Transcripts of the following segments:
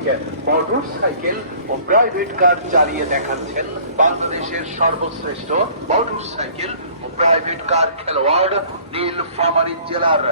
সর্বাধিক motor cycle ও private car চালিয়ে দেখাচ্ছেন বাংলাদেশের সর্বশ্রেষ্ঠ মোটর সাইকেল ও প্রাইভেট কার খেলোয়াড় নীলফামারী জেলার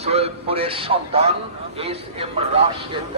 সৈয়দপুরের সন্তান এস.এম. রাশেদ।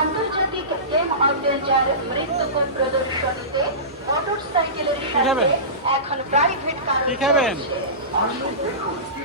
আন্তর্জাতিক গেম অ্যাডভেঞ্চার মৃত্যুকূট প্রদর্শনীতে মোটর সাইকেলের সাথে এখন প্রাইভেট কার খাবেন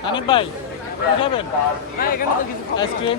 আনিফ ভাই? কি খাবেন? আইসক্রিম।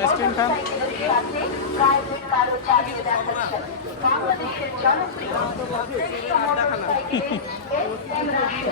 আইসক্রিম খান।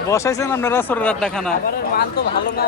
বসাইছেন আপনারা সরের আড্ডাখানা? মান তো ভালো না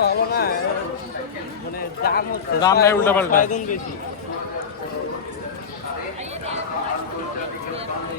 মানে দাম হচ্ছে দাম নাই উল্টা পাল্টা বেশি।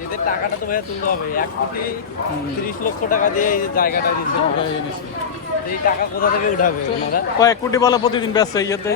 এদের টাকাটা তো ভাইয়া তুলতে হবে, 1,30,00,000 টাকা দিয়ে এই জায়গাটা দিচ্ছে। এই টাকা কোথা থেকে উঠাবে ওনারা? কয়েক কোটি বলে প্রতিদিন ব্যস্ত ইয়েতে।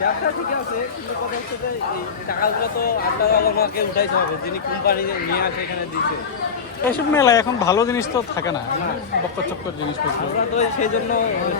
ব্যবসা ঠিক আছে, কিন্তু কথা হচ্ছে যে এই টাকাগুলো তো আড্ডাওয়ালাকে উঠাইতে হবে, যিনি কোম্পানি নিয়ে আসে এখানে দিচ্ছে। এইসব মেলায় এখন ভালো জিনিস তো থাকে না, বক্কর চক্কর জিনিস পেয়েছে। ওরা তো সেই জন্য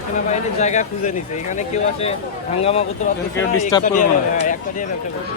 সেনাবাহিনীর জায়গা খুঁজে নিছে, এখানে কেউ আসে হাঙ্গামা করতে পারতেছে কেউ না, disturb করবে না। একটা দিয়ে ব্যবসা করছে।